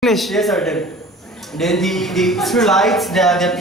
English. Yes, sir. Then the Israelites, the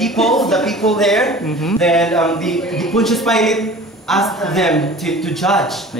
people there. Then the Pontius Pilate asked them to judge,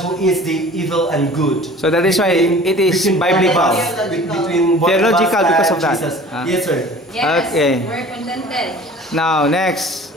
who is the evil and good. So that is why it is biblical, between theological because of that. Yes, sir. Yes, okay. we're contented. Now next.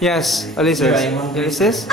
Yes, Ulysses.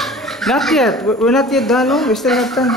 Not yet. We're not yet done. No? We still have time.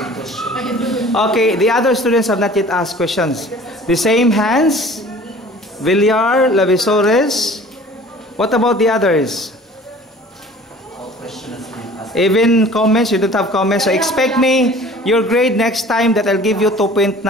Okay, the other students have not yet asked questions. The same hands. Villar, Lavisores. What about the others? Even comments, you don't have comments. So expect me your grade next time that I'll give you 2.9,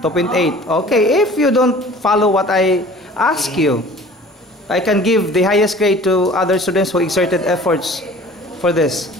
2.8. Okay, if you don't follow what I ask you, I can give the highest grade to other students who exerted efforts for this.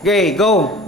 Okay, go.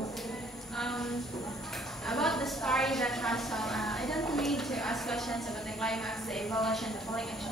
About the story that Russell, I don't need to ask questions about the climax, the evolution, the falling action,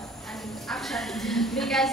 because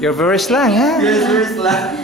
You're very slang, huh? Yes, very slang.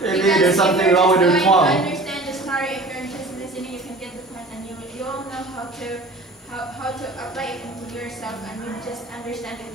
Maybe there's something wrong with your tongue. If you understand the story, if you're just listening, you can get the point, and you all know how to apply it into yourself, and you just understand it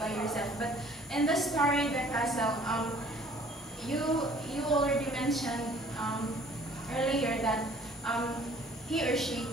by yourself. But in the story, the castle, you already mentioned earlier that he or she,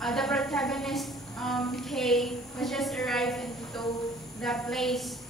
the protagonist, Kay, was just arrived into the place.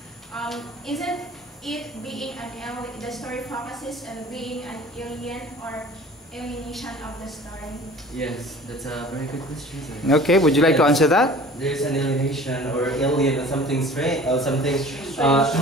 Isn't it being an alien? The story focuses on being an alien or alienation of the story. Yes, that's a very good question, sir. Okay, would you like to answer that? There's an alienation or alien or something strange,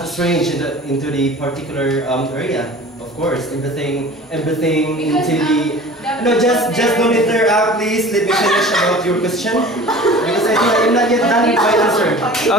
strange into the particular area. Of course, everything Because, into the. No, just don't interrupt, please. Let me finish about your question because I think I am not yet done with my answer.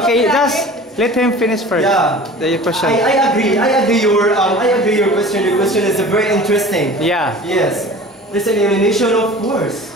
Okay, just let him finish first. Yeah, the question. I agree. I agree your question. Your question is very interesting. Yeah. Yes, there's an alienation, of course.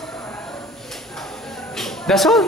That's all?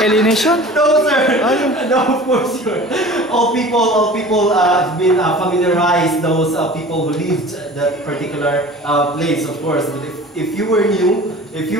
Alienation? No, sir. No, of course, sir. All people have been familiarized. Those people who lived that particular place, of course. But if you were new, if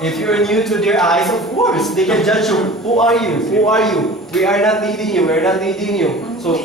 if you are new to their eyes, of course, they can judge you. Who are you? Who are you? We are not needing you. We are not needing you. So,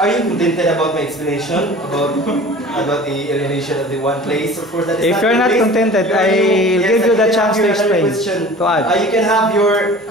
are you contented about my explanation about the alienation of the one place? Of course, that is if you're not contented, I'll give you the chance to explain. To add. You can have your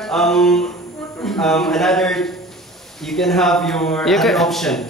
another. You can have your other option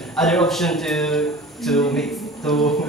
to make to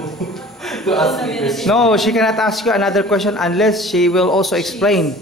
ask me a question. No, she cannot ask you another question unless she will also explain.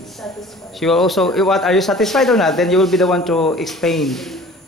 She will also. What, are you satisfied or not? Then you will be the one to explain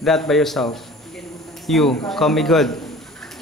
that by yourself. You, call me good.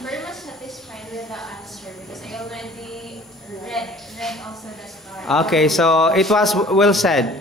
Very much satisfied with the answer because I already read also the story. Okay, so it was well said.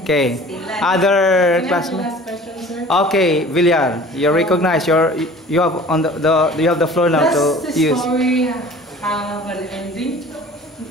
Okay. Other classmates? Okay, Villar, you're recognized. You have you have the floor now to use. Does the story have an ending?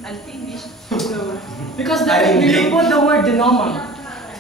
Unfinished. So, because you put the word denouement.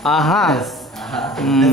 Aha. Yes.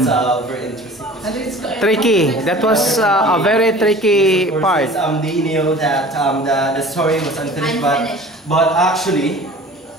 That's very interesting. And it's Tricky. That was a very tricky part. They knew that the story was unfinished, but actually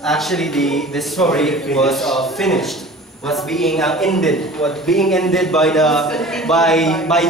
the story was finished. Was being ended. Was being ended by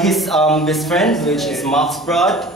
his best friend, which is Max Brod.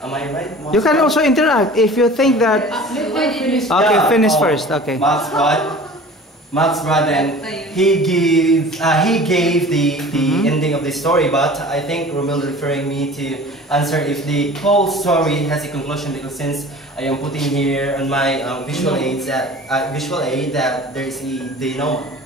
Am I right? You can also interact if you think that. Okay, finish first. Okay. Max Brod, and he gave the ending of the story, but I think Romilda referring me to answer if the whole story has a conclusion, because since I am putting here on my visual aid that there is a denouement.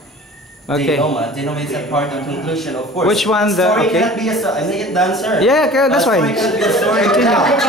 Okay. Denouement is a part of conclusion, of course. Which one? Story cannot be a story. I'm not yet done, sir. Yeah, okay, that's fine. Story cannot be a story without.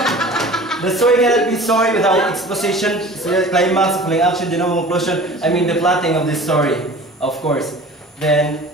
The story cannot be story without exposition, climax, falling action, denouement, conclusion. I mean the plotting of this story, of course. Then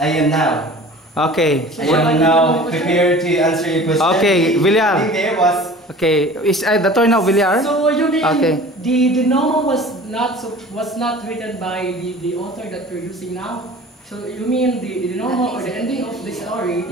I am now. Okay. I am now prepared to answer your question. Okay, Villar. There was. Okay, is the turn of Villar? So you mean okay. the denouement was not written by the author that you're using now? So you mean the normal or the ending of the story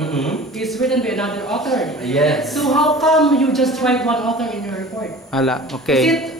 is written by another author? Yes. So how come you just write one author in your report? Ala, Is okay. it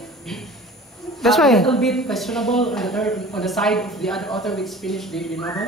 That's a why. little bit questionable on the side of the other author which finished the novel?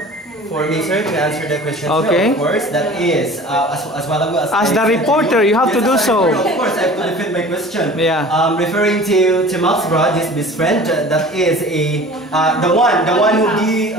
For me, sir, to answer that question, Okay. of course, that is, as well as As I the said- reporter, you have to Yes, do as a so. reporter, of course, I have to defend my question. Yeah. Referring to Max Brod, his best friend, that is the one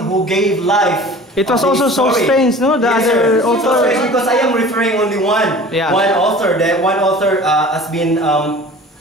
who gave life. It was of also this so story. strange, no? The Yes, other sir. So author. strange because I am referring only one. Yeah. One author. That one author has been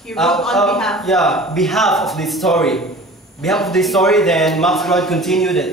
He wrote on behalf. Yeah, behalf of this story. Behalf of this story, then Max Brod continued it.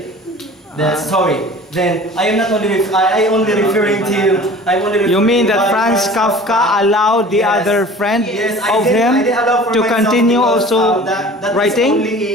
The story. Then I am not only I only referring to You mean to that what Franz Kafka allowed the Yes. other friend Yes, I of did him allow for to myself continue because, also that writing? is only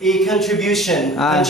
a contribution Ah.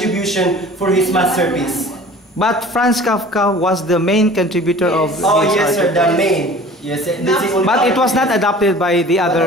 for his masterpiece. But Franz Kafka was the main contributor of Oh this yes, sir, article. the main. Yes, this is only But it was not part. adopted by the The other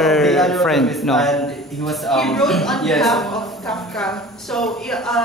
friend. author is- No. And he was He wrote on yes. behalf of Kafka. So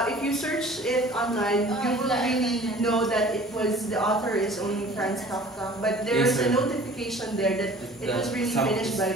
if you search it online, you will really know that it was the author is only Franz Kafka. But there Yes, is a sir. notification there that it was really Some- finished by.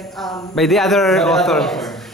By the other The author.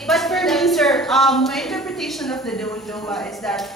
But for me, sir, my interpretation of the Noma is that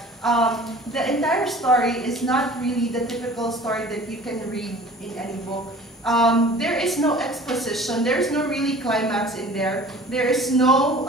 the entire story is not really the typical story that you can read in any book. There is no exposition. There is no really climax in there. There is no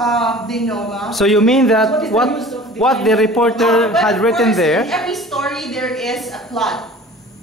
denouement. So you mean that what the reporter But had of written course, there? in every story there is a plot.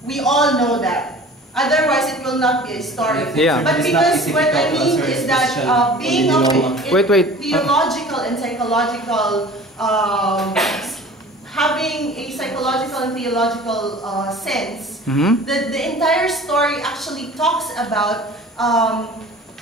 We all know that. Otherwise, it will not be a story. Yeah. But It's not because what I difficult to mean answer is this that question being on of the denouement. Wait. theological and psychological, having a psychological and theological sense, Mhm. the entire story actually talks about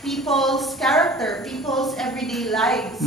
people's character, people's everyday lives,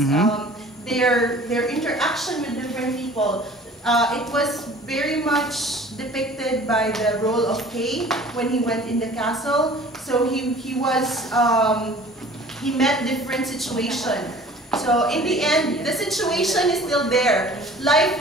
their interaction with different people. It was very much depicted by the role of Kay when he went in the castle. So he met different situations. So in the end, the situation is still there. Life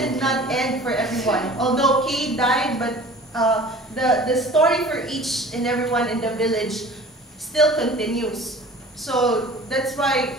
did not end for everyone. Although Kay died, but the story for each and everyone in the village still continues. So that's why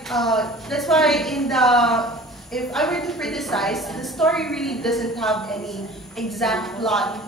if I were to criticize, the story really doesn't have any exact plot,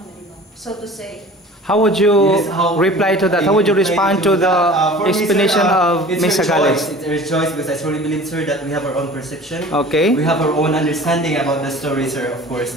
so to say. How would you Yes, how- reply to that? How would you respond to the For me, sir, explanation of it's Ms. her Sagales? choice. It's her choice because I truly believe, sir, that we have our own perception. Okay. We have our own understanding about the story, sir, of course.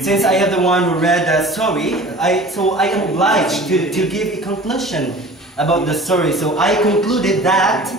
Since I am the one who read that story, I am obliged to give a conclusion about the story. So I concluded that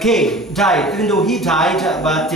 Kay died, even though he died, but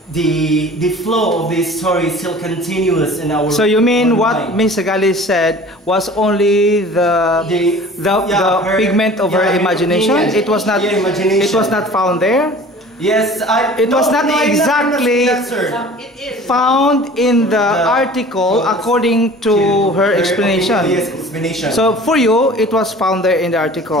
the flow of this story still continues in our. So you mean own what mind. Ms. Sagales said was only the her- pigment of her yeah, imagination? opinion. It was not. Yeah, imagination. It was not found there. Yes, It was not I'm exactly- saying that, sir. It is. Found in the article according to her explanation. Yes, explanation. So for you, it was found there in the article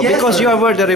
Yes, because sir. you are the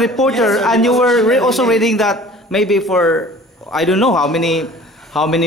reporter, Yes, sir, and you because were she also read it. reading that maybe for I don't know how many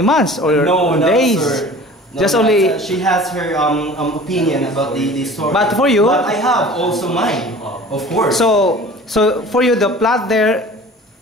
months or no, days. sir. No, Just that's, only. she has her opinion about the story. But for you- but I have also mine, of course. So for you, the plot there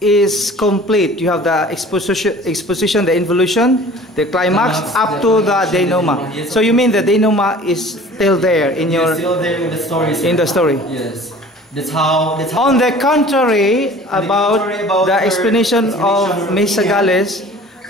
is complete. You have the exposition, the involution, the climax, up to the denouement. Yes. So you mean the denouement is still there in You're your still there in the story. Sir. in the story? Yes, that's how. On the contrary, about the her explanation of her Ms. opinion. Sagales,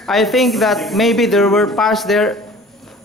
I think that maybe there were parts there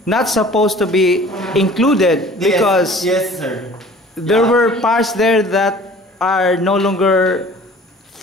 not supposed to be included because yes, sir. there were parts there that are no longer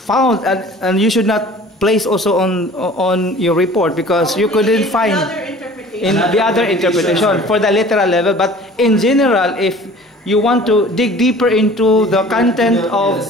found, and you should not place also on your report because you couldn't find Another interpretation. in the other interpretation for the literal level. But in general, if you want to dig deeper into the content of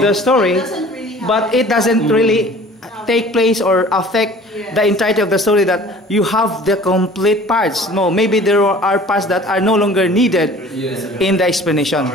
the story, It doesn't really have but it doesn't really take place or affect the entirety of the story that you have the complete parts. No, maybe there are parts that are no longer needed Yes, sir. in the explanation.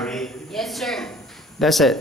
Yes, sir. That's it.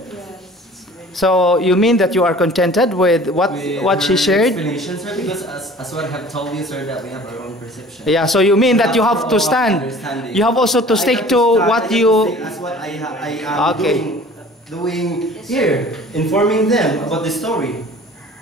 So you mean that you are contented with what she her shared? explanation, sir, because as what I have told you, sir, that we have our own perception. Yeah, so you mean that you have to stand. Understanding. You have also to I stick have to stand, what I have to you... stick as what I am Okay. doing here, informing them about the story.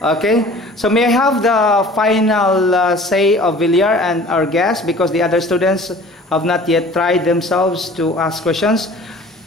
Okay, so may I have the final say of Villar and our guests, because the other students have not yet tried themselves to ask questions.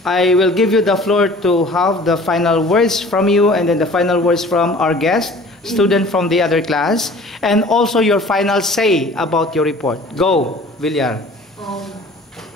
I will give you the floor to have the final words from you, and then the final words from our guest, student from the other class, and also your final say about your report. Go, Villar.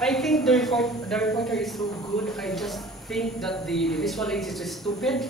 I think the reporter is so good. I just think that the visual aids is just stupid.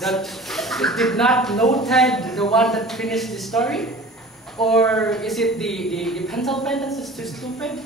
That it did not noted the one that finished the story, or is it the pencil pen that's just too stupid?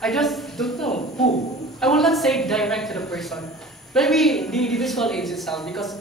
I just don't know who. I will not say direct to the person. Maybe the visual aids itself, because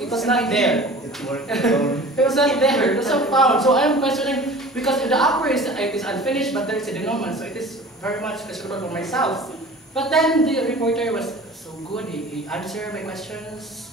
it was not there. It was not there. It was so found. So I'm questioning, because if the upper is unfinished, but there is a denouement, so it is very much questionable for myself. But then the reporter was so good. He answered my questions.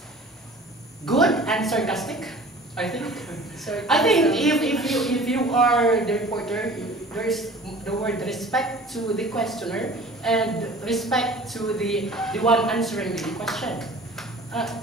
Good and sarcastic, I think. I think if you are the reporter, there is the word respect to the questioner and respect to the one answering the question.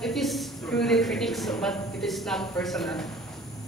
It is really critics, but it is not personal.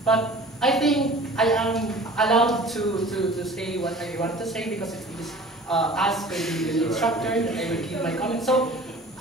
But I think I am allowed to say what I want to say, because it is asked by the instructor. I will give my comment. So.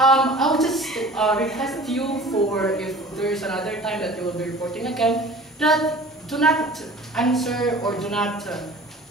I would just request you, for if there is another time that you will be reporting again, that do not answer or do not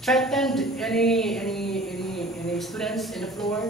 threaten any students in the floor,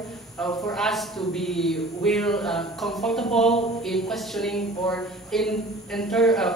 for us to be comfortable in questioning or in interacting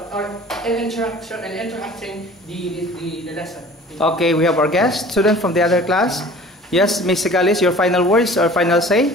the lesson. Okay, we have our guest, student from the other class. Yes, Ms. Sagales, your final words or final say?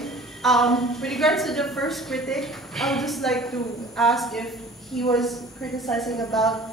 With regards to the first critic, I would just like to ask if he was criticizing about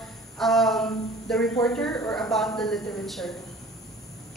the reporter or about the literature.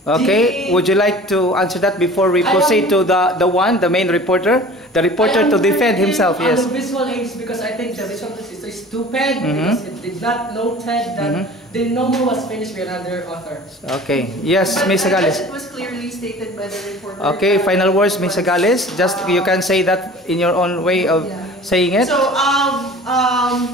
Okay, would you like to answer that before we proceed to the main reporter? The reporter to defend himself, yes. On the visual aids, because I think the visual aids is stupid, because it did not noted that the novel was finished by another author. Okay, yes, But Ms. I guess Sagales. it was clearly stated by the reporter. Okay, final words, Ms. Sagales. Just you can say that in your own way of saying it. So,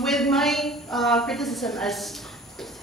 with my criticism, as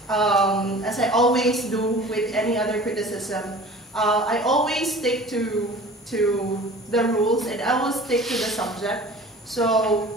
I always do with any other criticism, I always stick to the rules, and I will stick to the subject. So,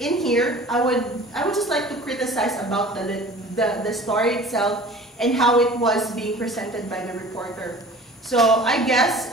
in here, I would just like to criticize about the story itself and how it was being presented by the reporter. So I guess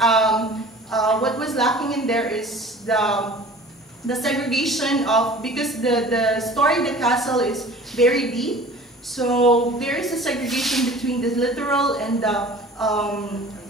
what was lacking in there is the segregation of, because the story The Castle is very deep, so there is a segregation between the literal and the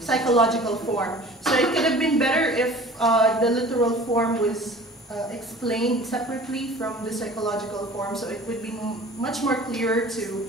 psychological form. So it could have been better if the literal form was explained separately from the psychological form, so it would be much more clearer to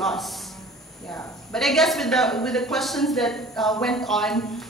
us. Yeah, but I guess with the questions that went on,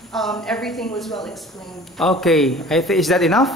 everything was well explained. Okay, is that enough?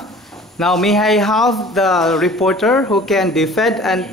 Now may I have the reporter who can defend, and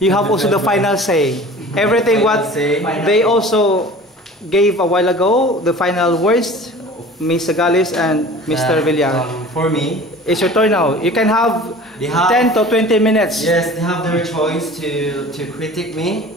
you have also the final say. Everything what they also gave a while ago, the final words, Ms. Sagales and Mr. Villar. For me, It's your turn now. You can have 10 to 20 minutes. Yes, they have their choice to critique me,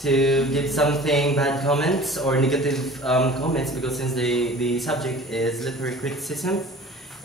to give something bad comments or negative comments, because since the subject is literary criticism,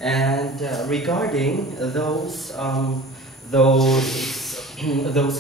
and regarding those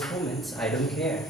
comments, I don't care.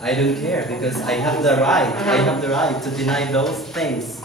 I don't care, because I have the right. I have the right to deny those things.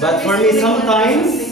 But for me, sometimes.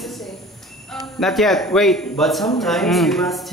Not yet. Wait. But sometimes we must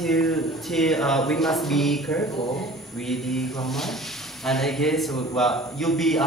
be careful with the grammar, and I guess you'll be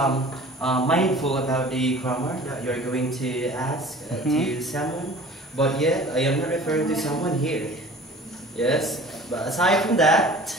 mindful about the grammar that you're going to ask to someone. But yet I am not referring to someone here. Yes. But aside from that,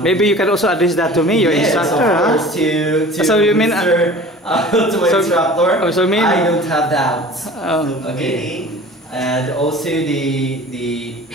maybe you can also address that to me, your instructor. Of course, to so you mean Mr. to my instructor. So mean, I don't have doubts. So Okay. and also the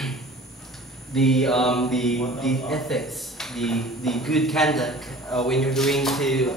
ethics, the good conduct when you're going to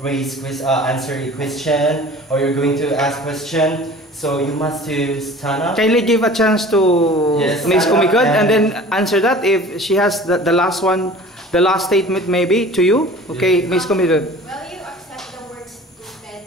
answer a question, or you're going to ask question. So you must to stand up. Kindly give a chance to Yes, Ms. stand up Kumigod and and- then answer that if she has the last one, the last statement maybe to you. Okay, Ms. Kumigod. Will you accept the word stupid,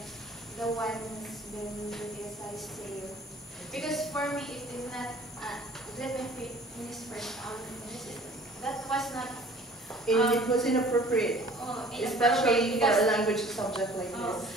the ones been criticized to you? Because for me, it is not, let me finish first. That was not, It was inappropriate, especially for a because, language subject like oh, this.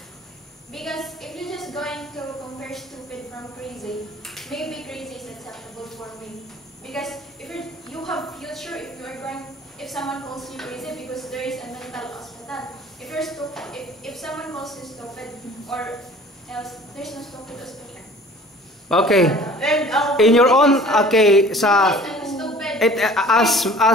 because if you're just going to compare stupid from crazy, maybe crazy is acceptable for me. Because if you have future, if someone calls you crazy, because there is a mental hospital. If you're stupid, if someone calls you stupid or else, there's no stupid hospital. Okay. And In your own, okay, sa Stupid.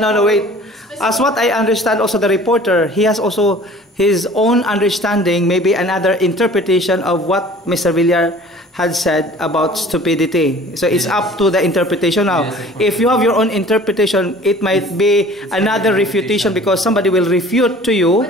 no, wait. As what I understand, also the reporter, he has also his own understanding, maybe another interpretation of what Mr. Villar had said about stupidity. So it's up to the interpretation now. If you have your own interpretation, it might be another refutation because somebody will refute to you,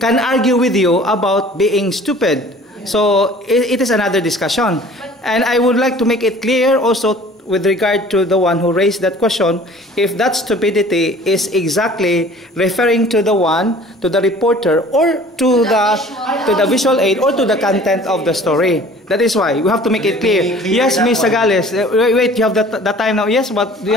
can argue with you about being stupid. So it is another discussion. And I would like to make it clear also with regard to the one who raised that question, if that stupidity is exactly referring to the one, to the reporter, or to the visual aid, or to the content of the story. That is why we have to make it clear. Yes, Ms. Sagales. Wait, you have the time now. Yes, what do you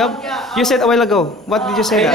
have? You said a while ago. What did you say?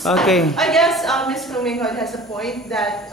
Okay. I guess Ms. Kumigod has a point that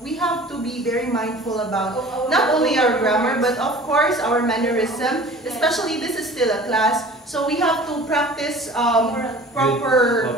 we have to be very mindful about not only our grammar, but of course our mannerism. Especially this is still a class, so we have to practice proper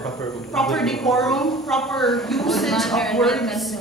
decorum, proper usage of words.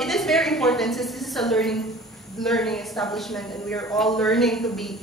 It is very important since this is a learning establishment, and we are all learning to be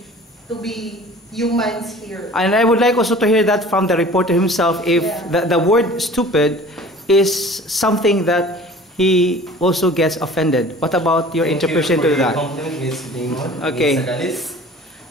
humans here. And I would like also to hear that from the reporter himself, if the word stupid is something that he also gets offended. What about your interpretation to that? Okay.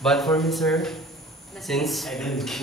But for me, sir, since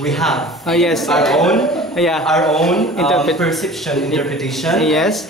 we have Yes. our own Interpretation. Yes.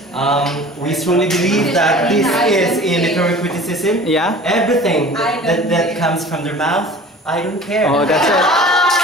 we strongly believe that this is a literary criticism. Yeah. Everything that comes from their mouth, I don't care. Oh, that's it.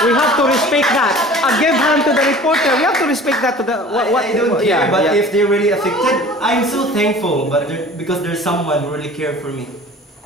We have to respect that. Give hand to the reporter. We have to respect that to the I don't care, but if they're really affected, I'm so thankful. But because there's someone who really care for me.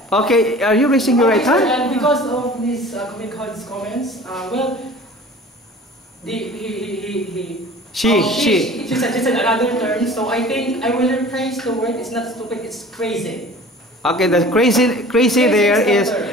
Okay, are you raising your right hand? And because of Ms. Kumighod's comments, she said another term, so I think I will rephrase the word. It's not stupid, it's crazy. Okay, the crazy there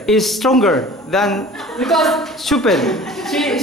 is stronger than Because stupid. she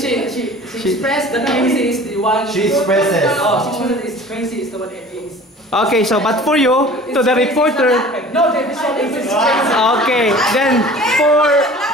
expressed that crazy is the one. She expresses. Oh, she expresses it's crazy is the one it is. Okay, so but for you, to the reporter, No, the visual aid is crazy. okay, then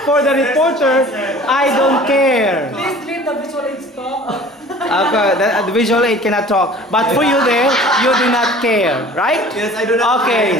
for the reporter, I don't care. Please leave the visual aid talk. Okay, the visual aid cannot talk. But for you there, you do not care, right? Yes, I do not. Okay,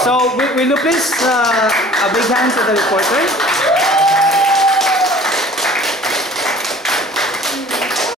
so will you please a big hand to the reporter?